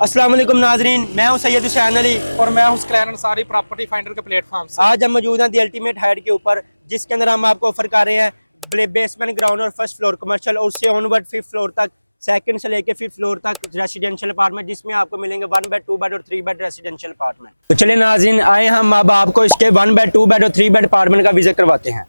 अस्सलाम वालेकुम नाजरीन, मैं हूं सैयद हुसैन अली और मैं हूं स्कैन अंसारी प्रॉपर्टी फाइंडर के प्लेटफॉर्म से। आज हम मौजूद हैं दी अल्टीमेट हाइट के ऊपर, जिसके अंदर हम आपको ऑफर कर रहे हैं बेसमेंट, ग्राउंड और फर्स्ट फ्लोर कमर्शियल और उससे ऑनवर्ड 5th फ्लोर तक, सेकंड से लेके 5th फ्लोर तक रेसिडेंशियल अपार्टमेंट, जिसमें आपको मिलेंगे 1 बेड 2 बेड और 3 बेड रेसिडेंशियल अपार्टमेंट। तो चलिए नाजरीन, आए हम अब आपको इसके 1 बेड 2 बेड और 3 बेड अपार्टमेंट का विजिट करवाते हैं।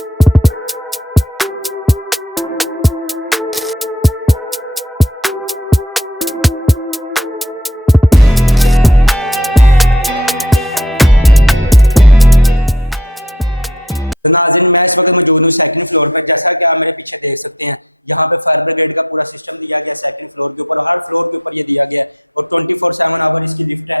तो नाज़रीन, मैं इस वक्त मौजूद हूँ सेकंड फ्लोर पर। जैसा कि आप मेरे पीछे देख सकते हैं, यहाँ पे फायर ब्रिगेड का पूरा सिस्टम दिया गया है सेकंड फ्लोर के ऊपर। हर फ्लोर के ऊपर ये दिया गया है और 24/7 आवर इसकी लिफ्ट है।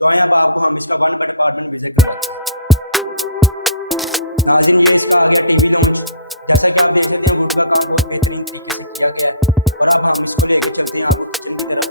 तो आए अब आपको हम इसका 1 बेड अपार्टमेंट विजिट करवाते हैं। नाज़रीन, ये इसका आ गया टीवी लॉन्च। जैसा कि आप देख सकते हैं, वुड का काम बहुत बेहतरीन तरीके से किया गया है। और अब हम इसको लेके चलते हैं आपको किचन की तरफ।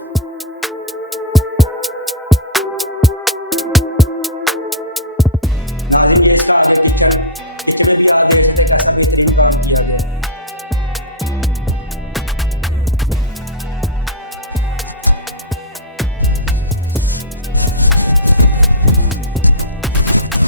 नाज़रीन, ये इसका आ गया किचन। किचन में भी आप देख सकते हैं कैसा बेहतरीन काम किया गया है।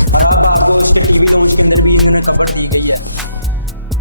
और अब आपको इसके टीवी लॉन्च के अंदर भी इन्होंने कबर्ड दी गई है।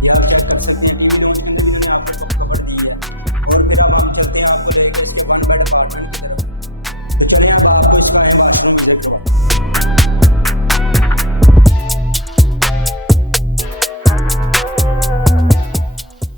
ये आप चेक कर सकते हैं, टीवी लॉन्च के अंदर भी इन्होंने आपको कबर्ड दी है। और फिर अब हम चलते हैं आपको लेकर इसके 1 बेड अपार्टमेंट की तरफ। तो चलें अब आपको इसका वाशरूम विजिट करवाते हैं।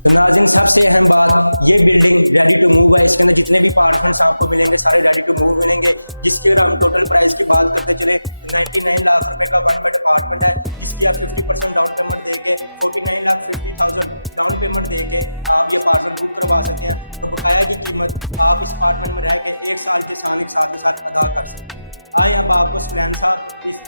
तो नाज़रीन, सबसे अहम बात, ये बिल्डिंग रेडी टू मूव है। इसके अंदर जितने भी अपार्टमेंट्स आपको मिलेंगे सारे रेडी टू मूव मिलेंगे। जिसकी अगर हम टोटल प्राइस की बात करते चले तो 99 लाख रुपए का 1 बेड अपार्टमेंट है, जिसकी आप 50% डाउन पेमेंट देके 49,50,000 डाउन पेमेंट देके आप ये अपार्टमेंट बुक करवा सकते हैं। तो बकाया की कीमत आप इस अपार्टमेंट में रह के 1 साल के साथ अदा कर सकते हैं। आए अब आपको स्कैन साहब इस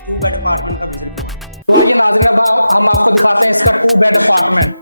2 बेड अपार्टमेंट का विजिट करवाएं। तो आइए नाज़रीन, अब हम आपको दिखाते हैं इसका 2 बेड अपार्टमेंट।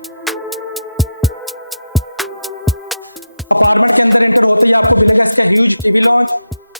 अपार्टमेंट के अंदर एंटर होते ही आपको मिलेगा इसका ह्यूज टीवी लॉन्च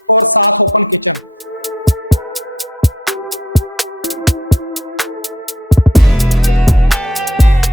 और साथ ओपन किचन।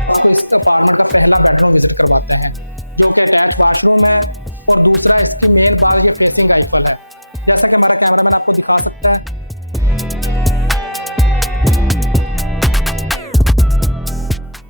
आपको इस अपार्टमेंट का पहला बेडरूम विजिट करवाते हैं, जो कि अटैच वॉशरूम है। और दूसरा, इसकी मेन बात, ये फेसिंग आईफल है, जैसा कि हमारा कैमरामैन आपको दिखा सकता है।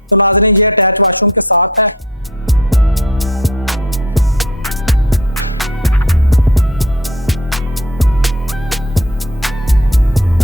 तो नाज़रीन, ये अटैच वॉशरूम के साथ है।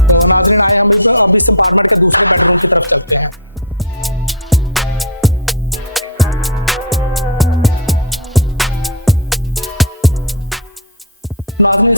तो नाज़रीन, आए हम अब इस अपार्टमेंट के दूसरे बेडरूम की तरफ चलते हैं। नाज़रीन,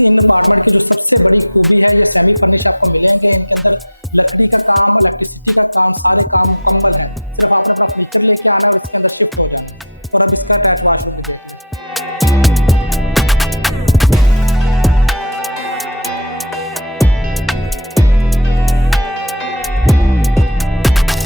इन अपार्टमेंट की जो सबसे बड़ी खूबी है, ये सेमी फर्निश आपको मिलेंगे। इनके अंदर लकड़ी का काम, इलेक्ट्रिसिटी का काम, सारे काम मुकम्मल है। सिर्फ आपने अपना फर्नीचर लेके आना है और इसके अंदर शिफ्ट हो जाना है। और अब इसका अटैच वॉशरूम भी देख लें।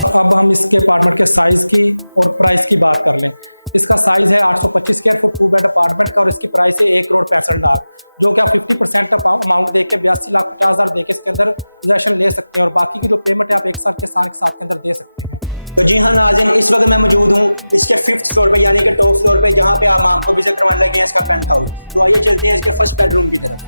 अब हम इसके अपार्टमेंट के साइज़ की और प्राइस की बात कर लें। इसका साइज़ है 825 स्क्वायर फुट 2 बेड अपार्टमेंट का और इसकी प्राइस है 1,65,00,000, जो कि आप 50% अमाउंट दे के 82,50,000 दे के इसके अंदर पोजेसन ले सकते हैं। और बाकी की जो पेमेंट है आप 1 साल के साथ के अंदर दे सकते हैं। तो जी हाँ नाज़रीन, इस वक्त मैं मौजूद हूँ इसके 5th फ्लोर पे, यानी कि टॉप फ्लोर पे, जहाँ पे आप आपको विजिट करवाने लगे हैं इसका पेंट हाउस। तो आइए चलते हैं इसके फर्स्ट बेडरूम की तरफ।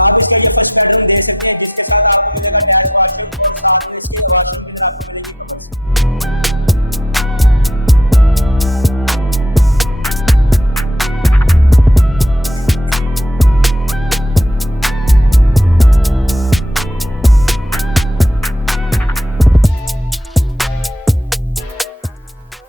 आप इसका ये फर्स्ट बेडरूम देख सकते हैं, जिसके साथ आपको मिलेगा अटैच वॉशरूम और साथ में इसके वॉशरूम के अंदर आपको मिलेगी कबर्ड्स।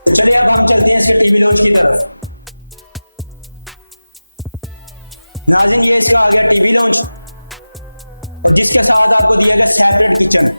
तो चलिए अब हम चलते हैं इसके टीवी लॉन्च की तरफ। नाज़रीन, ये इसका आ गया टीवी लॉन्च और जिसके साथ आपको दिया गया सेपरेट किचन।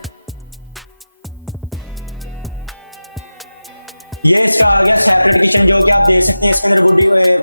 ये इसका आ गया सेपरेट किचन, जो कि आप देख सकते हैं इसके अंदर वुड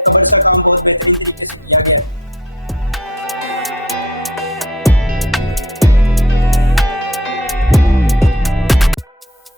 कबर्ड्स का काम बहुत बेहतरीन तरीके से किया गया है।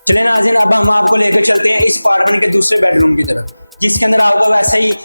चले नाज़रीन, अब हम आपको लेकर चलते हैं इस अपार्टमेंट के दूसरे बेडरूम की तरफ, जिसके अंदर आपको वैसे ही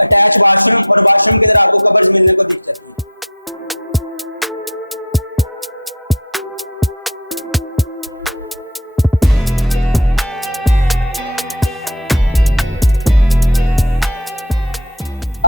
अटैच वॉशरूम और वॉशरूम के अंदर आपको कबर्ड्स मिलने को दिख जाती है।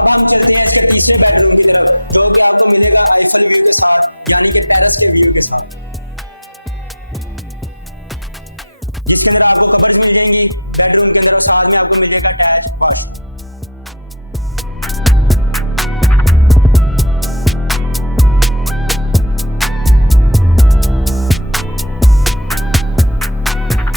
अब हम चलते हैं इसके तीसरे बेडरूम की तरफ, जो कि आपको मिलेगा आईफल व्यू के साथ, यानी कि पेरिस के व्यू के साथ, जिसके अंदर आपको कबर्स मिल जाएंगी बेडरूम के अंदर और साथ में आपको मिल जाएगा अटैच वॉशरूम।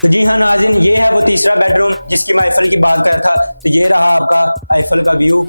तो जी हाँ नाज़रीन, ये है वो तीसरा बेडरूम जिसकी मैं आईफल की बात कर रहा था। तो ये रहा आपका आईफल का व्यू।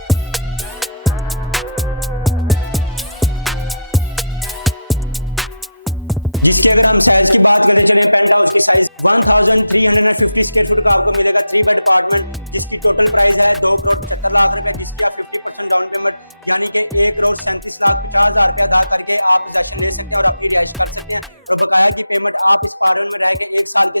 जिसकी अगर हम साइज की बात करते चले, पेंट हाउस की साइज 1350 स्क्वायर फुट का आपको मिलेगा 3 बेड अपार्टमेंट, जिसकी टोटल प्राइस है 2,75,00,000 रुपए, जिसकी आप 50% डाउन पेमेंट यानी कि 1,37,50,000 रुपए अदा करके आप पोजेसन ले सकते हैं और अपनी रिहाइश कर सकते हैं। और बकाया की पेमेंट आप इस अपार्टमेंट में रह के 1 साल के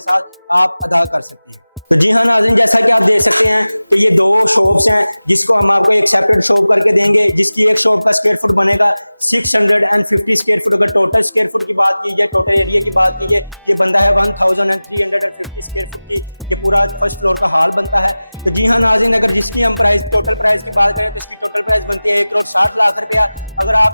साथ आप अदा कर सकते हैं। तो जी हाँ नाज़रीन, जैसा कि आप देख सकते हैं कि ये 2 शॉप्स हैं, जिसको हम आपको एक सेपरेट शॉप करके देंगे, जिसकी एक शॉप का स्क्वायर फुट बनेगा 650 स्क्वायर फुट। अगर टोटल स्क्वायर फुट की बात की जाए, टोटल एरिया की बात की जाए, ये बनता है 1350 स्क्वायर फुट की, ये पूरा फर्स्ट फ्लोर का हॉल बनता है। तो जी हाँ नाज़रीन, अगर जिसकी हम टोटल प्राइस की बात करें तो इसकी टोटल प्राइस बनती है 1,60,00,000 रुपया। अगर आप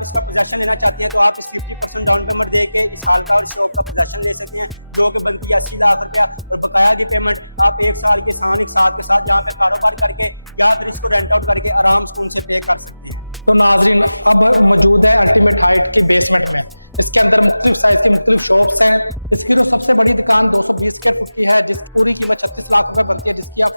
इसका पोजेसन लेना चाहते हैं तो आप इस 50% डाउन पेमेंट दे के इस हॉल का और शॉप का पोजेसन ले सकते हैं, जो कि बनती है 80 लाख रुपया। और बकाया की पेमेंट आप 1 साल के साथ जहाँ पे कारोबार करके या फिर इसको रेंट आउट करके आराम सुकून से पे कर सकते हैं। तो नाजरीन, अब मौजूद है अल्टीमेट हाइट के बेसमेंट में। इसके अंदर मुख्तलिफ साइज की मुख्तलिफ शॉप्स हैं। इसकी जो सबसे बड़ी दुकान 220 स्क्वायर फुट की है, जिसकी पूरी कीमत 36 लाख रुपए बनती है, जिसकी आप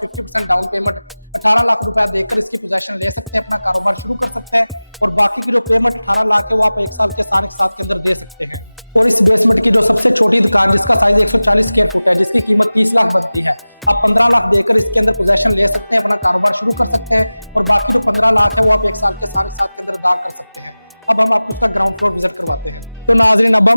50% डाउन पेमेंट 18 लाख रुपया देकर इसकी पोजेसन ले सकते हैं, अपना कारोबार शुरू कर सकते हैं। और बाकी की जो पेमेंट 18 लाख है वो आप 1 साल के साथ के अंदर दे सकते हैं। और इस बेसमेंट की जो सबसे छोटी दुकान, जिसका साइज 140 स्क्वायर फुट है, जिसकी कीमत 30 लाख बनती है, आप 15 लाख देकर इसके अंदर पोजेसन ले सकते हैं, अपना कारोबार शुरू कर सकते हैं। और बाकी जो 15 लाख है वो आप 1 साल के साथ के अंदर अदा कर सकते हैं। अब हम आपको उसका ग्राउंड फ्लोर विजिट करवाते हैं। तो नाजरीन, अब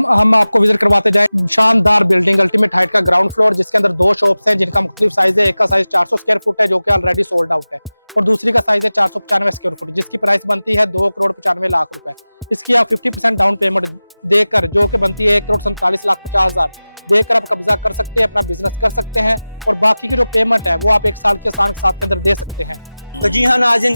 हम आपको विजिट करवाते जाएं शानदार बिल्डिंग अल्टीमेट हाइट का ग्राउंड फ्लोर, जिसके अंदर 2 शॉप्स हैं, जिनका मुख्तलिफ साइज है। एक का साइज 400 स्क्वायर फुट है, जो कि ऑलरेडी सोल्ड आउट है, और दूसरी का साइज है 495 स्क्वायर फुट, जिसकी प्राइस बनती है 2,95,00,000 रुपए। इसकी आप 50% डाउन पेमेंट देकर, जो कि बनती है 1,47,50,000 देकर आप कब्जा कर सकते हैं, अपना बिजनेस कर सकते हैं। और बाकी की जो पेमेंट है वो आप 1 साल के साथ के अंदर दे सकते हैं। तो जी हाँ नाज़रीन,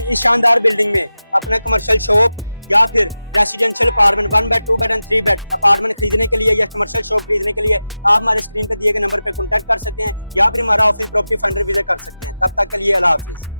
इस शानदार बिल्डिंग में अपना कमर्शियल शॉप या फिर residential apartment 1 bed 2 bed and 3 bed apartment खरीदने के लिए या कमर्शियल शॉप खरीदने के लिए आप हमारे स्क्रीन पर दिए गए नंबर पर कॉन्टैक्ट कर सकते हैं, या फिर हमारा ऑफिस प्रॉपर्टी फाइंडर विजिट कर सकते हैं। तब तक के लिए अल्लाह हाफिज।